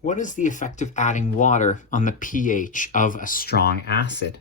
What is the effect of adding water on the pH of a strong acid?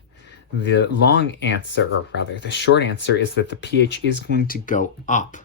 The long answer, or rather the short answer, is that the pH is going to go up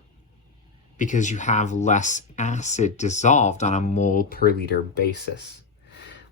because you have less acid dissolved on a mole per liter basis.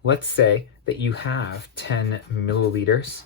Let's say that you have 10 milliliters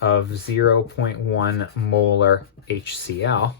of 0.1 molar HCl.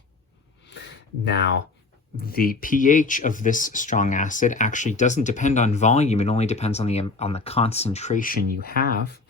Now, the pH of this strong acid actually doesn't depend on volume. It only depends on the concentration you have.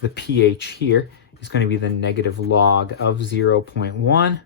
The pH here is going to be the negative log of 0.1.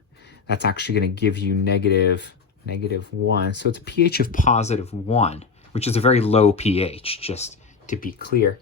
That's actually going to give you negative 1. So it's a pH of positive 1, which is a very low pH, just to be clear.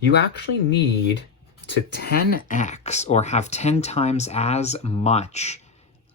You actually need to 10x or have 10 times as much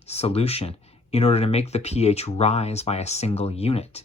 solution in order to make the pH rise by a single unit.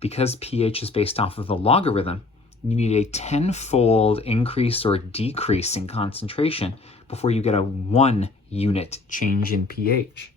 Because pH is based off of the logarithm, you need a 10-fold increase or decrease in concentration before you get a 1 unit change in pH.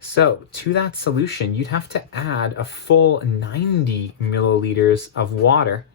So to that solution, you'd have to add a full 90 milliliters of water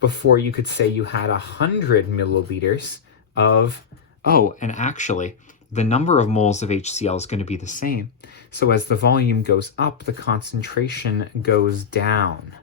before you could say you had 100 milliliters of, and actually, the number of moles of HCl is going to be the same. So as the volume goes up, the concentration goes down.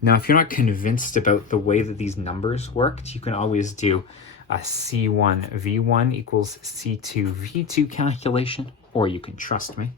Now, if you're not convinced about the way that these numbers worked, you can always do a C1V1 equals C2V2 calculation, or you can trust me.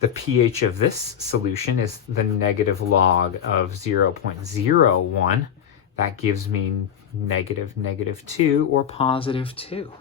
The pH of this solution is the negative log of 0.01. That gives me negative 2 or positive 2.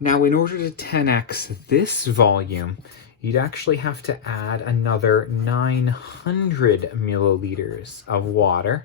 Now, in order to 10x this volume, you'd actually have to add another 900 milliliters of water.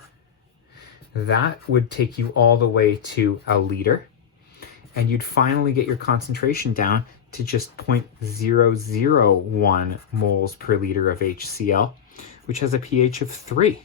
That would take you all the way to a liter, and you'd finally get your concentration down to just 0.001 moles per liter of HCl, which has a pH of 3.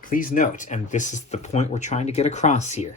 Please note, and this is the point we're trying to get across here,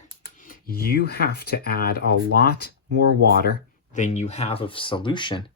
you have to add a lot more water than you have of solution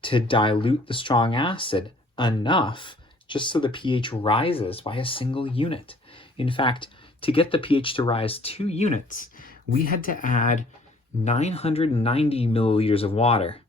to dilute the strong acid enough just so the pH rises by a single unit. In fact, to get the pH to rise 2 units, we had to add 990 milliliters of water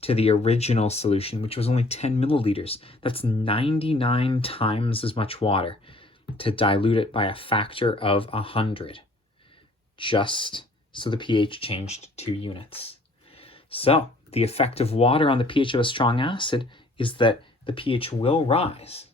to the original solution, which was only 10 milliliters. That's 99 times as much water to dilute it by a factor of 100, just so the pH changed 2 units. So the effect of water on the pH of a strong acid is that the pH will rise,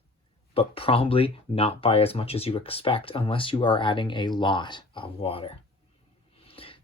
but probably not by as much as you expect unless you are adding a lot of water.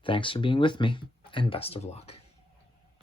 Thanks for being with me, and best of luck.